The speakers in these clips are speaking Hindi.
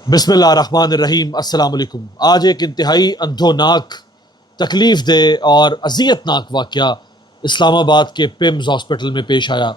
बिस्मिल्लाहिर्रहमानिर्रहीम। अस्सलाम वालेकुम। आज एक इंतहाई अंधोनाक, तकलीफ़ दे और अज़ियतनाक वाक़या इस्लामाबाद के पिम्स हॉस्पिटल में पेश आया,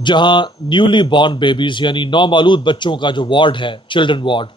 जहां न्यूली बॉर्न बेबीज़ यानी नौमालूद बच्चों का जो वार्ड है, चिल्ड्रन वार्ड,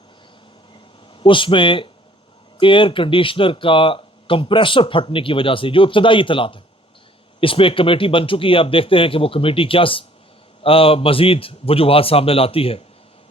उसमें एयर कंडीशनर का कंप्रेसर फटने की वजह से, जो इब्तदाई इतलात है, इस पर एक कमेटी बन चुकी है। अब देखते हैं कि वो कमेटी क्या मज़ीद वजूहात सामने लाती है।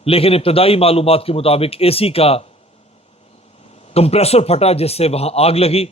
लेकिन इब्तदाई मालूमात के मुताबिक एसी का कंप्रेसर फटा, जिससे वहां आग लगी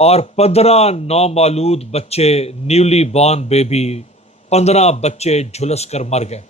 और 15 नौमालूद बच्चे, न्यूली बॉर्न बेबी 15 बच्चे झुलस कर मर गए।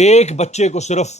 एक बच्चे को सिर्फ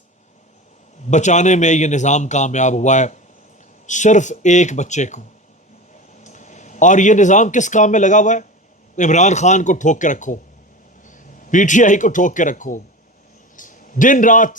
बचाने में यह निज़ाम कामयाब हुआ है, सिर्फ एक बच्चे को। और यह निज़ाम किस काम में लगा हुआ है? इमरान खान को ठोक के रखो, पीटीआई को ठोक के रखो। दिन रात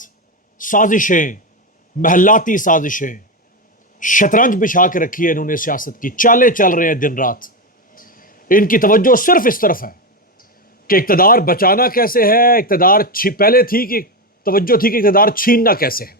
साजिशें, महलाती साजिशें, शतरंज बिछा के रखी है इन्होंने। सियासत की चालें चल रहे हैं दिन रात। इनकी तवज्जो सिर्फ इस तरफ है कि इक़्तिदार बचाना कैसे है, इक़्तिदार पहले थी कि तवज्जो थी कि इक़्तिदार छीनना कैसे है,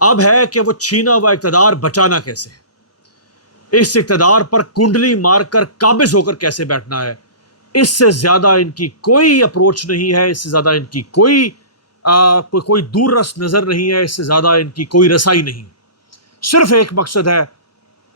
अब है कि वो छीना हुआ इक़्तिदार बचाना कैसे है। इस इक़्तिदार पर कुंडली मारकर काबिज होकर कैसे बैठना है, इससे ज्यादा इनकी कोई अप्रोच नहीं है, इससे ज्यादा इनकी कोई दूर रस नजर नहीं है, इससे ज्यादा इनकी कोई रसाई नहीं। सिर्फ एक मकसद है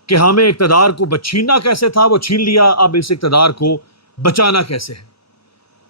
कि हमें इक़्तिदार को छीनना कैसे था, वो छीन लिया, अब इस इक़्तिदार को बचाना कैसे है।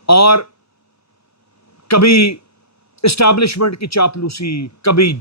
और कभी इस्टेब्लिशमेंट की चापलूसी, कभी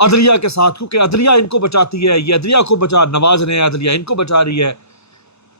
अदलिया के साथ, क्योंकि अदलिया इनको बचाती है, ये अदलिया को नवाज रहे हैं, अदलिया इनको बचा रही है।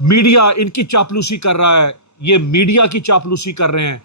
मीडिया इनकी चापलूसी कर रहा है, ये मीडिया की चापलूसी कर रहे हैं,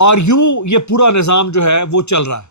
और यूं ये पूरा निज़ाम जो है वो चल रहा है।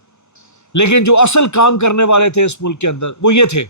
लेकिन जो असल काम करने वाले थे इस मुल्क के अंदर, वो ये थे।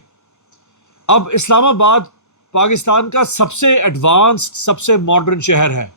अब इस्लामाबाद पाकिस्तान का सबसे एडवांस्ड, सबसे मॉडर्न शहर है,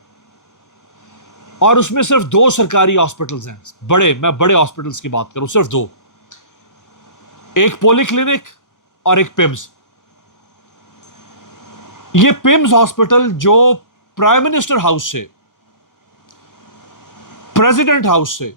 और उसमें सिर्फ 2 सरकारी हॉस्पिटल्स हैं। मैं बड़े हॉस्पिटल्स की बात करूं, सिर्फ 2, एक पोली क्लिनिक और एक पिम्स। ये पिम्स हॉस्पिटल जो प्राइम मिनिस्टर हाउस से, प्रेसिडेंट हाउस से,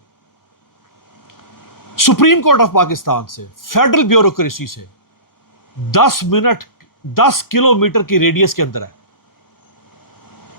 सुप्रीम कोर्ट ऑफ पाकिस्तान से, फेडरल ब्यूरोक्रेसी से 10 किलोमीटर की रेडियस के अंदर है।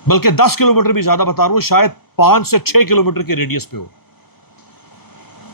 बल्कि 10 किलोमीटर भी ज्यादा बता रहा हूं, शायद 5 से 6 किलोमीटर की रेडियस पे हो।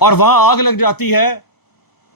और वहां आग लग जाती है,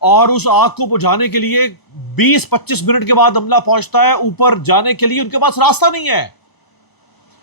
और उस आग को बुझाने के लिए 20-25 मिनट के बाद अमला पहुंचता है। ऊपर जाने के लिए उनके पास रास्ता नहीं है,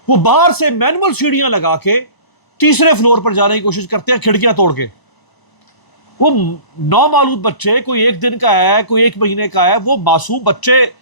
वो बाहर से मैनुअल सीढ़ियां लगा के तीसरे फ्लोर पर जाने की कोशिश करते हैं, खिड़कियां तोड़ के। वो नौमालूद बच्चे, कोई 1 दिन का है, कोई 1 महीने का है, वो मासूम बच्चे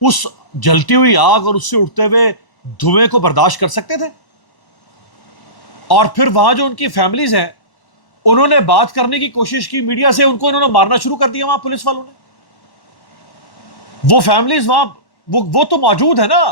उस जलती हुई आग और उससे उठते हुए धुएं को बर्दाश्त कर सकते थे? और फिर वहां जो उनकी फैमिलीज हैं, उन्होंने बात करने की कोशिश की मीडिया से, उनको इन्होंने मारना शुरू कर दिया वहां पुलिस वालों ने। वो फैमिलीज वहां, वो तो मौजूद है ना,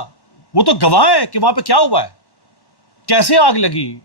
वो तो गवाह है कि वहां पे क्या हुआ है, कैसे आग लगी,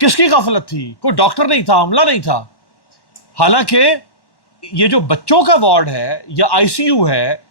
किसकी गफलत थी, कोई डॉक्टर नहीं था, अमला नहीं था। हालांकि ये जो बच्चों का वार्ड है, या आईसीयू है,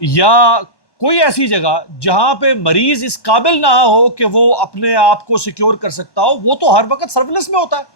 या कोई ऐसी जगह जहां पे मरीज इस काबिल ना हो कि वो अपने आप को सिक्योर कर सकता हो, वो तो हर वक्त सर्विलेंस में होता है।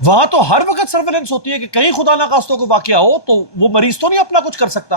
वहां तो हर वक्त सर्विलेंस होती है कि कहीं खुदा ना खास्ता को वाकया हो तो वो मरीज तो नहीं अपना कुछ कर सकता।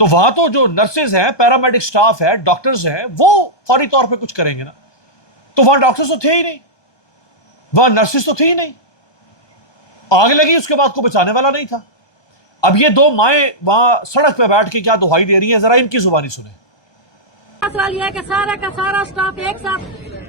तो वहां तो जो नर्सेज हैं, पैरामेडिक स्टाफ है, डॉक्टर्स हैं, वो फौरी तौर पे कुछ करेंगे ना। तो वहां डॉक्टर्स तो थे ही नहीं, वहां नर्सेज तो थी ही नहीं, आग लगी, उसके बाद को बचाने वाला नहीं था। अब ये 2 माएं वहां सड़क पे बैठ के क्या दुहाई दे रही हैं, जरा इनकी जुबानी सुने। सवाल यह है कि सारा का सारा स्टाफ एक साथ,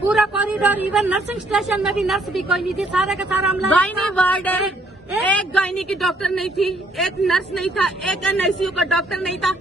पूरा कॉरिडोर, इवन नर्सिंग स्टेशन में भी नर्स भी कोई नहीं थी, सारा का सारा अमला। गायनी वार्ड है, एक गायनी की डॉक्टर नहीं थी, एक नर्स नहीं था, एक एनआईसीयू का डॉक्टर नहीं था,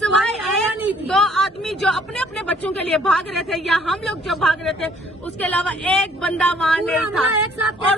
सिवाय आया नहीं थी। 2 आदमी जो अपने अपने बच्चों के लिए भाग रहे थे, या हम लोग जो भाग रहे थे, उसके अलावा एक बंदा वहाँ नहीं था। एक साथ और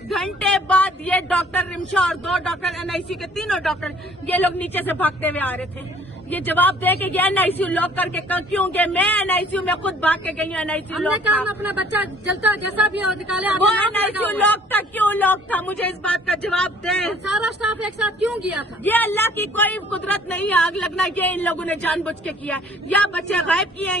घंटे बाद ये डॉक्टर रिमशा और 2 डॉक्टर एनआईसीयू के, तीनों डॉक्टर, ये लोग नीचे से भागते हुए आ रहे थे। ये जवाब दे के ये एनआईसीयू लॉक करके क्यों गए? मैं एनआईसीयू में खुद भाग के गई हूँ। एनआईसीयू हमने लॉक कहा था, हम अपना बच्चा जलता जैसा भी हो निकाले, वो एनआईसीयू लॉक था, क्यों लॉक था? मुझे इस बात का जवाब दे। सारा स्टाफ एक साथ क्यों गया था? ये अल्लाह की कोई कुदरत नहीं है आग लगना, ये इन लोगों ने जानबूझ के किया है। या बच्चे गायब किए हैं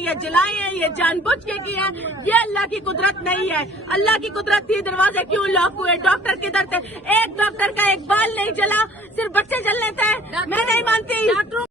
या जलाए हैं, ये जानबूझ के किया है। ये अल्लाह की कुदरत नहीं है। अल्लाह की कुदरत थी, दरवाजे क्यों लॉक हुए? डॉक्टर किधर थे? एक डॉक्टर का एक बाल नहीं जला, सिर्फ बच्चे जलने थे। मैं नहीं मानती। डॉक्टरों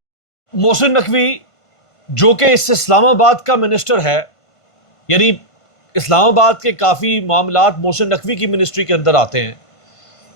मोहसिन नकवी जो कि इस इस्लामाबाद का मिनिस्टर है, यानी इस्लामाबाद के काफ़ी मामलात मोहसिन नकवी की मिनिस्ट्री के अंदर आते हैं,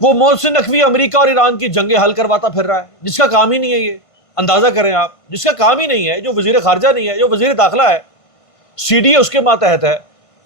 वो मोहसिन नकवी अमेरिका और ईरान की जंगें हल करवाता फिर रहा है, जिसका काम ही नहीं है। ये अंदाज़ा करें आप, जिसका काम ही नहीं है, जो वज़ीर ख़ारजा नहीं है, जो वज़ीर दाखिला है, CDA उसके मातहत है,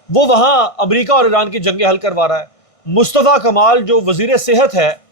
वो वहाँ अमेरिका और ईरान की जंगें हल करवा रहा है। मुस्तफ़ा कमाल जो वज़ीर सेहत है,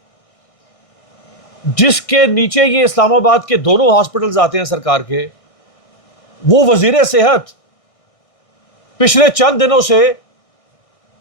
जिसके नीचे ये इस्लामाबाद के दोनों हॉस्पिटल्स आते हैं सरकार के, वो वजीर सेहत पिछले चंद दिनों से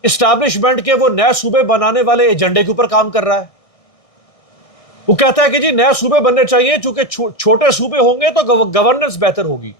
इस्टेब्लिशमेंट के वो नए सूबे बनाने वाले एजेंडे के ऊपर काम कर रहा है। वो कहता है कि जी नए सूबे बनने चाहिए, चूंकि छोटे सूबे होंगे तो गवर्नेंस बेहतर होगी।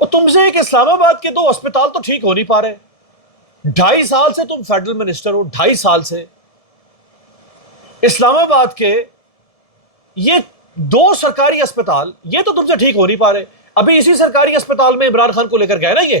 और तुमसे एक इस्लामाबाद के 2 अस्पताल तो ठीक हो नहीं पा रहे। 2.5 साल से तुम फेडरल मिनिस्टर हो, 2.5 साल से इस्लामाबाद के ये 2 सरकारी अस्पताल ये तो तुमसे ठीक हो नहीं पा रहे। अभी इसी सरकारी अस्पताल में इमरान खान को लेकर गए ना, ये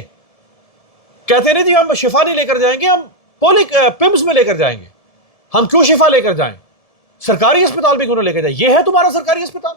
कहते नहीं थी हम शिफा नहीं लेकर जाएंगे, हम पिम्स में लेकर जाएंगे। हम क्यों शिफा लेकर जाएं? सरकारी अस्पताल में क्यों ना लेकर जाए? ये है तुम्हारा सरकारी अस्पताल?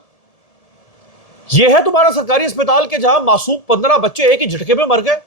ये है तुम्हारा सरकारी अस्पताल के जहां मासूम 15 बच्चे एक ही झटके में मर गए?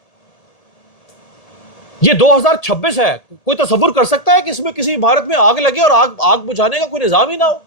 ये 2026 है। कोई तसव्वुर कर सकता है कि इसमें किसी इमारत में आग लगे और आग बुझाने का कोई निजाम ही ना हो?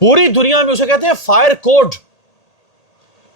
पूरी दुनिया में उसे कहते हैं फायर कोड।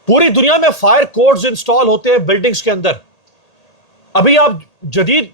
पूरी दुनिया में फायर कोड्स इंस्टॉल होते हैं बिल्डिंग्स के अंदर। अभी आप जदीद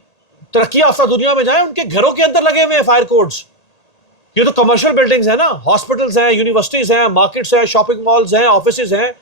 तरक्की याफ्ता दुनिया में जाएं, उनके घरों के अंदर लगे हुए हैं फायर कोड्स। ये तो कमर्शियल बिल्डिंग्स है ना, हॉस्पिटल्स हैं, यूनिवर्सिटीज हैं, मार्केट्स हैं, शॉपिंग मॉल्स हैं, ऑफिसेज हैं।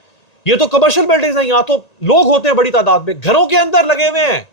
ये तो कमर्शियल बिल्डिंग्स हैं, यहां तो लोग होते हैं बड़ी तादाद में। घरों के अंदर लगे हुए हैं,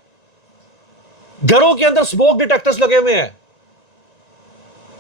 घरों के अंदर स्मोक डिटेक्टर्स लगे हुए हैं।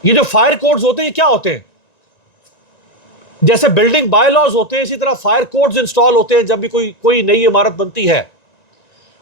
ये जो फायर कोड्स होते हैं, ये क्या होते हैं? जैसे बिल्डिंग बायलॉज होते हैं, इसी तरह फायर कोड्स इंस्टॉल होते हैं। जब भी कोई नई इमारत बनती है,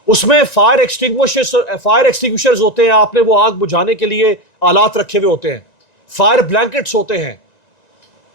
उसमें फायर एक्सटिंग्विशर्स होते हैं। आपने वो आग बुझाने के लिए आलात रखे हुए होते हैं। फायर ब्लैंकेट्स होते हैं,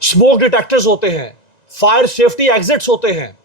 स्मोक डिटेक्टर्स होते हैं, फायर सेफ्टी एग्जिट्स होते हैं,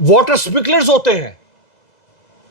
वाटर स्प्रिंकलर्स होते हैं।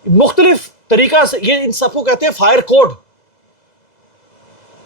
मुख्तलिफ तरीका से ये इन सबको कहते हैं फायर कोड।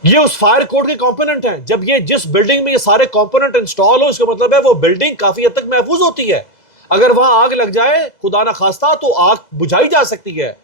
ये उस फायर कोड के कंपोनेंट हैं। जब ये जिस बिल्डिंग में ये सारे कंपोनेंट इंस्टॉल हो, इसका मतलब है वो बिल्डिंग काफी हद तक महफूज होती है। अगर वहां आग लग जाए खुदा ना खास्ता, तो आग बुझाई जा सकती है।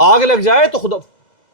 आग लग जाए तो खुदा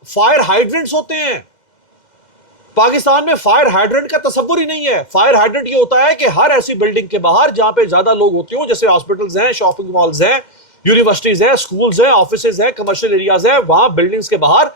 फायर हाइड्रेंट्स होते हैं। पाकिस्तान में फायर हाइड्रेंट का तस्वुर ही नहीं है। फायर हाइड्रेंट ये होता है कि हर ऐसी बिल्डिंग के बाहर जहां पे ज्यादा लोग होते हो, जैसे हॉस्पिटल्स हैं, शॉपिंग मॉल्स हैं, यूनिवर्सिटीज हैं, स्कूल्स हैं, ऑफिसेज हैं, कमर्शियल एरियाज हैं, वहां बिल्डिंग्स के बाहर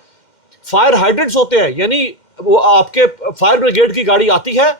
फायर हाइड्रेंट्स होते हैं। यानी वो आपके फायर ब्रिगेड की गाड़ी आती है,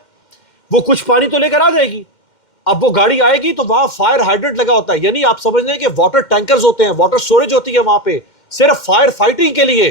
वो कुछ पानी तो लेकर आ जाएगी। अब वो गाड़ी आएगी तो वहां फायर हाइड्रेंट लगा होता है। यानी आप समझ लें कि वाटर टैंकर्स होते हैं, वाटर स्टोरेज होती है वहां पे, सिर्फ फायर फाइटिंग के लिए।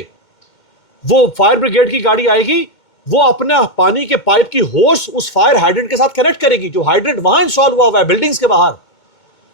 वो फायर ब्रिगेड की गाड़ी आएगी, वो अपना पानी के पाइप की होस उस फायर हाइड्रेंट के साथ कनेक्ट करेगी। जो हाइड्रेंट वहां इंस्टॉल हुआ है बिल्डिंग्स के बाहर,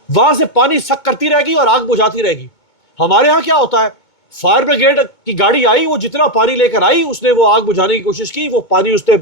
वहां से पानी सक करती रहेगी और आग बुझाती रहेगी। हमारे यहां क्या होता है, फायर ब्रिगेड की गाड़ी आई, वो जितना पानी लेकर आई, उसने वो आग बुझाने की कोशिश की, वो पानी उसने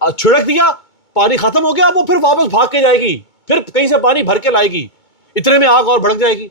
छिड़क दिया, पानी खत्म हो गया, वो फिर वापस भाग के जाएगी, फिर कहीं से पानी भर के लाएगी, इतने में आग और भड़क जाएगी।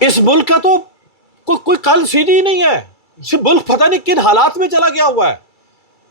इस मुल्क का तो कोई कल सीधी ही नहीं है। ये मुल्क पता नहीं किन हालात में चला गया हुआ है।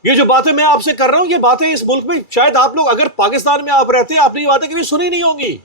ये जो बातें मैं आपसे कर रहा हूं, ये बातें इस मुल्क में शायद आप लोग अगर पाकिस्तान में आप रहते हैं, आपने ये बातें कभी सुनी नहीं होंगी।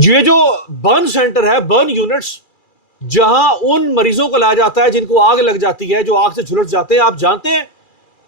ये जो बर्न सेंटर है, बर्न यूनिट्स, जहां उन मरीजों को लाया जाता है जिनको आग लग जाती है, जो आग से झुलस जाते हैं। आप जानते हैं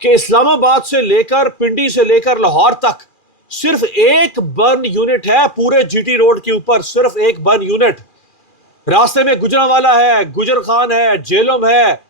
कि इस्लामाबाद से लेकर पिंडी से लेकर लाहौर तक सिर्फ एक बर्न यूनिट है पूरे GT रोड के ऊपर, सिर्फ एक बर्न यूनिट। रास्ते में गुजरांवाला है, गुजर खान है, जेलम है,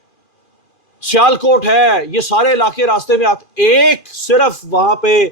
सियालकोट है, ये सारे इलाके रास्ते में आते। एक सिर्फ वहां पे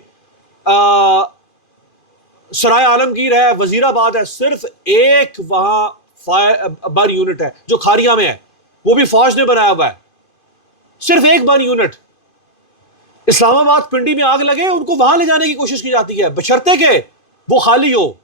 सराय आलमगीर है, वजीराबाद है, सिर्फ एक वहां फायर बर्न यूनिट है जो खारिया में है, वो भी फौज ने बनाया हुआ है। सिर्फ एक बर्न यूनिट। इस्लामाबाद पिंडी में आग लगे, उनको वहां ले जाने की कोशिश की जाती है बशर्ते के वो खाली हो।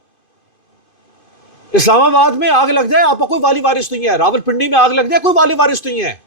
इस्लामाबाद में आग लग जाए, आपको कोई वाली वारिस नहीं है। रावलपिंडी में आग लग जाए, कोई वाली वारिस नहीं है।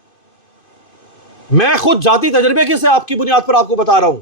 मैं खुद जाती तजर्बे के से आपकी बुनियाद पर आपको बता रहा हूं।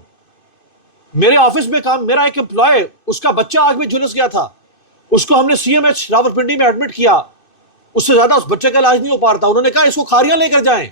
मेरे ऑफिस में काम, मेरा एक एम्प्लॉय, उसका बच्चा आग में झुलस गया था, उसको हमने सीएमएच रावलपिंडी में एडमिट किया। उससे ज्यादा उस बच्चे का इलाज नहीं हो पा रहा था। उन्होंने कहा इसको खारियां लेकर जाएं,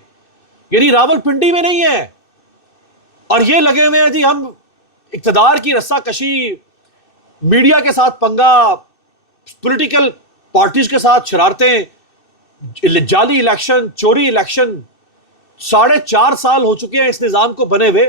यानी रावलपिंडी में नहीं है। और ये लगे हुए हैं जी हम इक्तदार की रस्साकशी, मीडिया के साथ पंगा, पॉलिटिकल पार्टीज के साथ शरारतें, जाली इलेक्शन, चोरी इलेक्शन। 4.5 साल हो चुके हैं इस निजाम को बने हुए।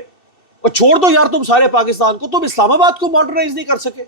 और छोड़ दो यार तुम सारे पाकिस्तान को, तुम इस्लामाबाद को मॉडर्नाइज नहीं कर सके।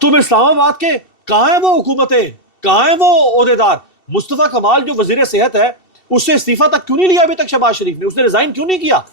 तुम इस्लामाबाद के कहां है वो हुकूमतें, कहां है वो ओहदेदार? मुस्तफा कमाल जो वजीर सेहत है, उससे इस्तीफा तक क्यों नहीं लिया अभी तक शहबाज शरीफ ने? उसने रिजाइन क्यों नहीं किया?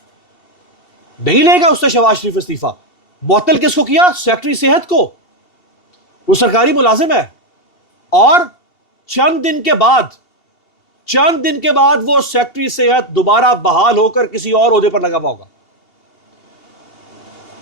नहीं लेगा उससे शहबाज शरीफ इस्तीफा। मुअत्तल किसको किया? सेक्रेटरी सेहत को। वो सरकारी मुलाजिम है। और चंद दिन के बाद वो सेक्रेटरी सेहत दोबारा बहाल होकर किसी और ओहदे पर लगा हुआ होगा।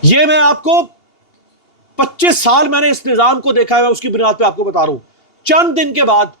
ये मैं आपको 25 साल मैंने इस निजाम को देखा है, उसकी बुनियाद पे आपको बता रहा हूं। चंद दिन के बाद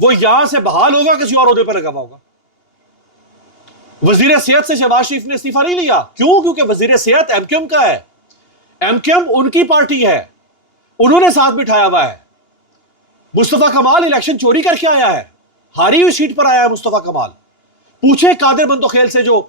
वो यहां से बहाल होगा, किसी और ओहदे पर लगा हुआ होगा। वजीर सेहत से शहबाज शरीफ ने इस्तीफा नहीं लिया। क्यों? क्योंकि वजीर सेहत एमक्यूएम का है, एमक्यूएम उनकी पार्टी है, उन्होंने साथ बिठाया हुआ है। मुस्तफा कमाल इलेक्शन चोरी करके आया है, हारी हुई सीट पर आया है मुस्तफा कमाल। पूछे कादिर बंदोखेल से जो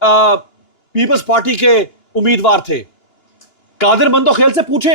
पीपल्स पार्टी के उम्मीदवार थे, कादिर बंदोखेल से पूछे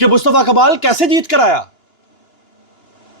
कि मुस्तफा कमाल कैसे जीत कर आया।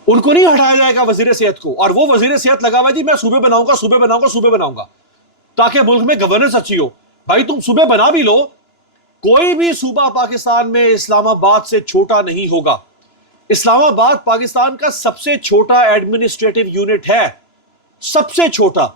उनको नहीं हटाया जाएगा वजीर सेहत को। और वो वजीर सेहत लगा हुआ जी मैं सूबे बनाऊंगा, सूबे बनाऊंगा, सूबे बनाऊंगा, ताकि मुल्क में गवर्नेंस अच्छी हो। भाई तुम सूबे बना भी लो, कोई भी सूबा पाकिस्तान में इस्लामाबाद से छोटा नहीं होगा। इस्लामाबाद पाकिस्तान का सबसे छोटा एडमिनिस्ट्रेटिव यूनिट है, सबसे छोटा।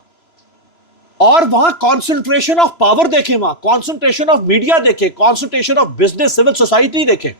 और वहां कॉन्सेंट्रेशन ऑफ पावर देखें, वहां कॉन्सेंट्रेशन ऑफ मीडिया देखें, concentration of business, civil society देखें,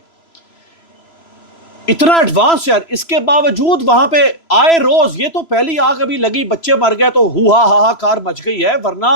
इतना एडवांस यार। इसके बावजूद वहां पे आए रोज, ये तो पहली आग अभी लगी, बच्चे मर गए तो हुआ हाहाकार मच गई है। वरना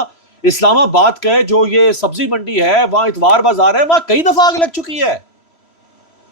इस्लामाबाद के जो ये सब्जी मंडी है, वहां इतवार बाजार है, वहां कई दफा आग लग चुकी है,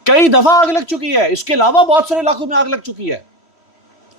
कई दफा आग लग चुकी है। इसके अलावा बहुत सारे इलाकों में आग लग चुकी है,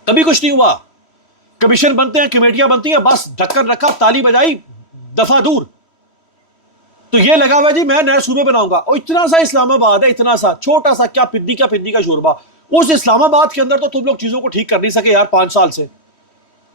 कभी कुछ नहीं हुआ। कमीशन बनते हैं, कमेटियां बनती हैं, बस ढक्कन रखा, ताली बजाई, दफा दूर। तो ये लगा हुआ जी मैं नए सूबे बनाऊंगा। और इतना सा इस्लामाबाद है, इतना सा छोटा सा, क्या पिंडी का शोरबा। उस इस्लामाबाद के अंदर तो तुम लोग चीजों को ठीक कर नहीं सके यार 5 साल से।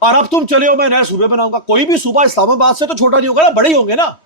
और अब तुम चले हो मैं नए सूबे बनाऊंगा। कोई भी सूबा इस्लामाबाद से तो छोटा नहीं होगा ना, बड़े ही होंगे ना।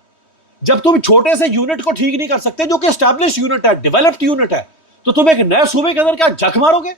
जब तुम छोटे से यूनिट को ठीक नहीं कर सकते, जो कि एस्टैब्लिश यूनिट है, डेवलप्ड यूनिट है, तो तुम एक नए सूबे के अंदर क्या जख मारोगे?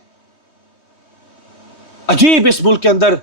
अजीब। इस मुल्क के अंदर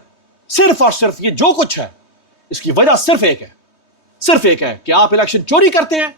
सिर्फ और सिर्फ ये जो कुछ है, इसकी वजह सिर्फ एक है, सिर्फ एक है कि आप इलेक्शन चोरी करते हैं।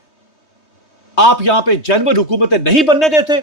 आप यहां पे जेन्युइन हुकूमतें नहीं बनने देते।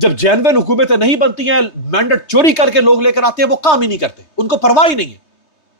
जब जेन्युइन हुकूमतें नहीं बनती हैं, मैंडेट चोरी करके लोग लेकर आते हैं, वो काम ही नहीं करते, उनको परवाह ही नहीं है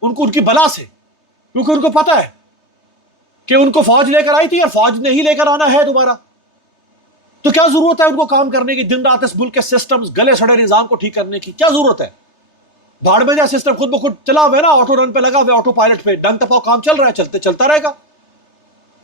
उनको उनकी बला से। क्योंकि उनको पता है कि उनको फौज लेकर आई थी और फौज नहीं लेकर आना है दोबारा। तो क्या जरूरत है उनको काम करने की, दिन रात इस मुल्क के सिस्टम्स, गले सड़े निजाम को ठीक करने की क्या जरूरत है? भाड़ में जा सिस्टम खुद ब खुद चला हुआ है ना, ऑटो रन पे लगा हुआ, ऑटो पायलट पे डंग टपाओ काम चल रहा है, चलता रहेगा।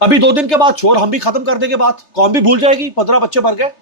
अभी 2 दिन के बाद छोड़ हम भी खत्म कर देंगे बात, कौम भी भूल जाएगी। 15 बच्चे मर गए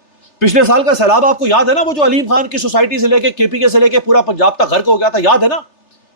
पिछले साल का सैलाब, आपको याद है ना? वो जो अलीम खान की सोसाइटी से लेके केपीके से लेके पूरा पंजाब तक गर्क हो गया था, याद है ना?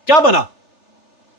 क्या बना?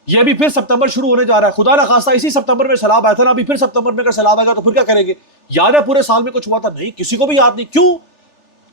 ये भी फिर सितंबर शुरू होने जा रहा है। खुदा ना खास्ता इसी सितंबर में सैलाब आया था ना, अभी फिर सितंबर में अगर सैलाब आएगा तो फिर क्या करेंगे? याद है पूरे साल में कुछ हुआ था? नहीं, किसी को भी याद नहीं। क्यों?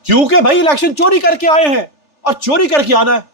क्योंकि भाई इलेक्शन चोरी करके आए हैं और चोरी करके आना है।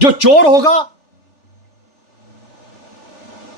जो चोर होगा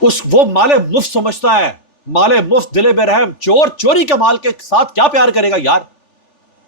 वो माले मुफ्त समझता है, माले मुफ्त, दिले बेरहम। चोर चोरी के माल के साथ क्या प्यार करेगा यार?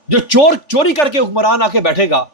जो चोर चोरी करके हुक्मरान आके बैठेगा,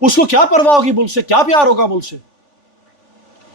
उसको क्या परवाह होगी मुल्क से, क्या प्यार होगा मुल्क से?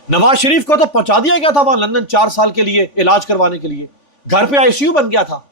नवाज शरीफ को तो पहुंचा दिया गया था वहां लंदन 4 साल के लिए इलाज करवाने के लिए, घर पे आईसीयू बन गया था।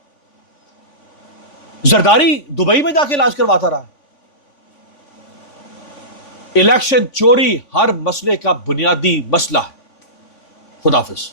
जरदारी दुबई में जाके इलाज करवाता रहा। इलेक्शन चोरी हर मसले का बुनियादी मसला है। खुदा हाफिज।